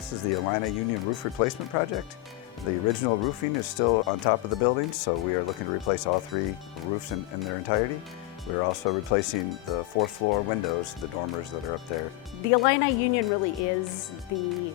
This is the Illini Union roof replacement project. The original roofing is still on top of the building, so we are looking to replace all three roofs in their entirety. We're also replacing the fourth floor windows, the dormers that are up there. The Illini Union really is the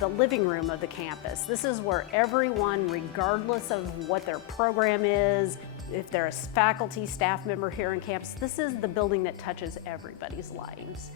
living room of the campus. This is where everyone, regardless of what their program is, if they're a faculty, staff member here on campus, this is the building that touches everybody's lives.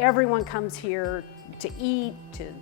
Everyone comes here to eat, to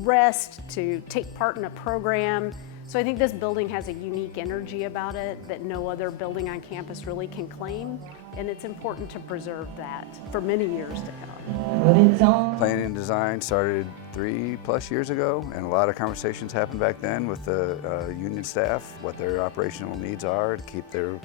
rest, to take part in a program. So I think this building has a unique energy about it that no other building on campus really can claim, and it's important to preserve that for many years to come. Planning and design started 3+ years ago, and a lot of conversations happened back then with the union staff, what their operational needs are to keep their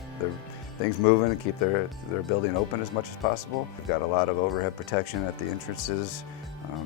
things moving and keep their building open as much as possible. We've got a lot of overhead protection at the entrances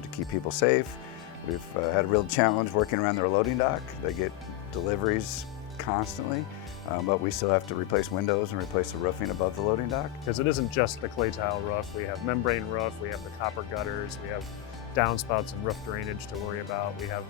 to keep people safe. We've had a real challenge working around their loading dock. They get deliveries constantly, but we still have to replace windows and replace the roofing above the loading dock. Because it isn't just the clay tile roof, we have membrane roof, we have the copper gutters, we have downspouts and roof drainage to worry about, we have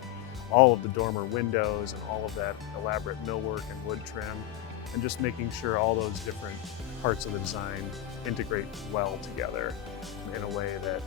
all of the dormer windows and all of that elaborate millwork and wood trim, and just making sure all those different parts of the design integrate well together in a way that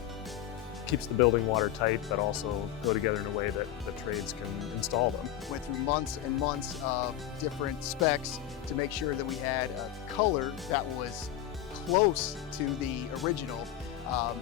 keeps the building watertight, but also go together in a way that the trades can install them. Went through months and months of different specs to make sure that we had a color that was close to the original.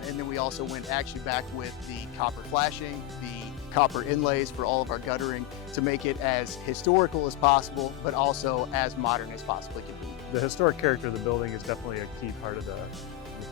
And then we also went actually back with the copper flashing, the copper inlays for all of our guttering to make it as historical as possible, but also as modern as possibly can be. The historic character of the building is definitely a key part of the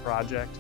project.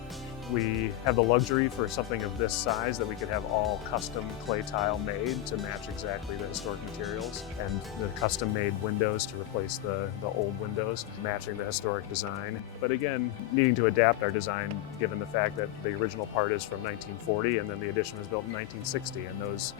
We have the luxury for something of this size that we could have all custom clay tile made to match exactly the historic materials, and the custom made windows to replace the old windows, matching the historic design. But again, needing to adapt our design given the fact that the original part is from 1940 and then the addition was built in 1960, and those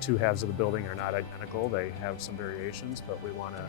two halves of the building are not identical. They have some variations, but we want to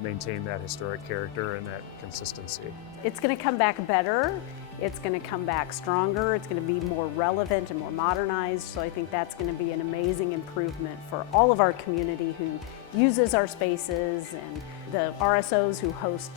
maintain that historic character and that consistency. It's going to come back better, it's going to come back stronger, it's going to be more relevant and more modernized, so I think that's going to be an amazing improvement for all of our community who uses our spaces, and the RSOs who host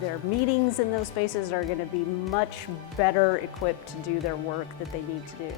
their meetings in those spaces are going to be much better equipped to do their work that they need to do.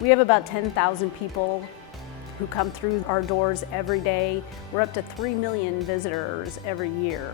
We have about 10,000 people who come through our doors every day. We're up to 3 million visitors every year.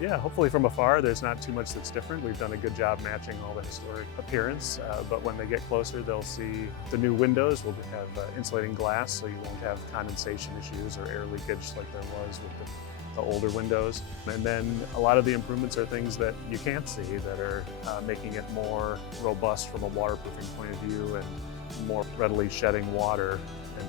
Yeah, hopefully from afar there's not too much that's different. We've done a good job matching all the historic appearance, but when they get closer they'll see the new windows. We'll have insulating glass so you won't have condensation issues or air leakage like there was with the older windows. And then a lot of the improvements are things that you can't see that are making it more robust from a waterproofing point of view and more readily shedding water and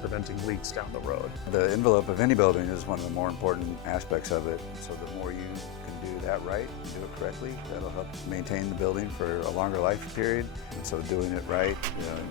preventing leaks down the road. The envelope of any building is one of the more important aspects of it, so the more you can do that right, do it correctly, that'll help maintain the building for a longer life period. And so doing it right,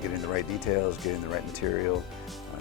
getting the right details, getting the right material,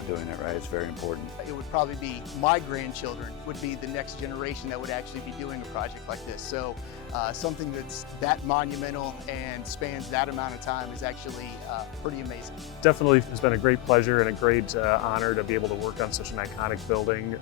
doing it right is very important. It would probably be my grandchildren would be the next generation that would actually be doing a project like this. So something that's that monumental and spans that amount of time is actually pretty amazing. Definitely has been a great pleasure and a great honor to be able to work on such an iconic building.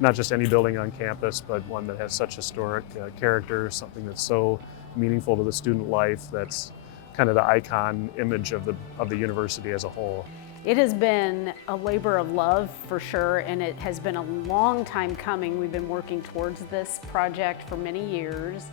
Not just any building on campus, but one that has such historic character, something that's so meaningful to the student life, that's kind of the icon image of the university as a whole. It has been a labor of love for sure, and it has been a long time coming. We've been working towards this project for many years,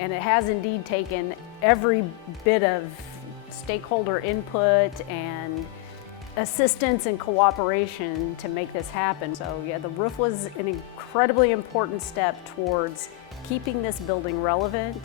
and it has indeed taken every bit of stakeholder input and assistance and cooperation to make this happen. So yeah, the roof was an incredibly important step towards keeping this building relevant,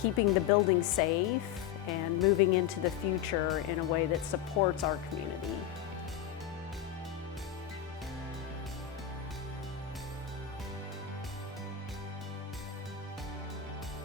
keeping the building safe, and moving into the future in a way that supports our community.